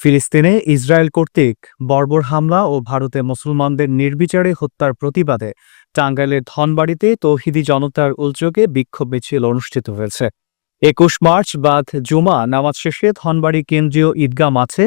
ফিলিস্তিনে ইসরায়েল কর্তৃক বর্বর হামলা ও ভারতে মুসলমানদের নির্বিচারে হত্যার প্রতিবাদে টাঙ্গাইলের ধনবাড়িতে তৌহিদি জনতার উদ্যোগে বিক্ষোভ মিছিল অনুষ্ঠিত হয়েছে। ২১ মার্চ বাদ জুমা নামাজ শেষে ধনবাড়ি কেন্দ্রীয় ঈদগাহ মাঠে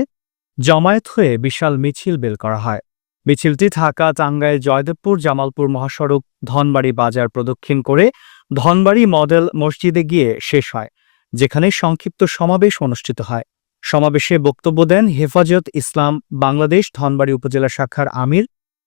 জমায়েত হয়ে বিশাল মিছিল বের করা হয়। মিছিলটি ঢাকা টাঙ্গাইল জয়দেবপুর জামালপুর মহাসড়ক ধনবাড়ি বাজার প্রদক্ষিণ করে ধনবাড়ি মডেল মসজিদে গিয়ে শেষ হয়, যেখানে সংক্ষিপ্ত সমাবেশ অনুষ্ঠিত হয়। সমাবেশে বক্তব্য দেন হেফাজত ইসলাম বাংলাদেশ ধনবাড়ি উপজেলা শাখার আমির,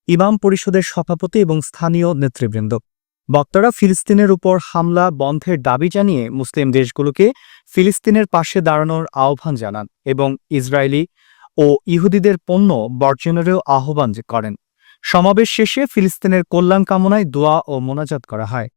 ইমাম পরিষদের সভাপতি এবং স্থানীয় নেতৃবৃন্দ। বক্তারা ফিলিস্তিনের উপর হামলা বন্ধের দাবি জানিয়ে মুসলিম দেশগুলোকে ফিলিস্তিনের পাশে দাঁড়ানোর আহ্বান জানান এবং ইসরায়েলি ও ইহুদিদের পণ্য বর্জনেরও আহ্বান করেন। সমাবেশ শেষে ফিলিস্তিনের কল্যাণ কামনায় দোয়া ও মোনাজাত করা হয়।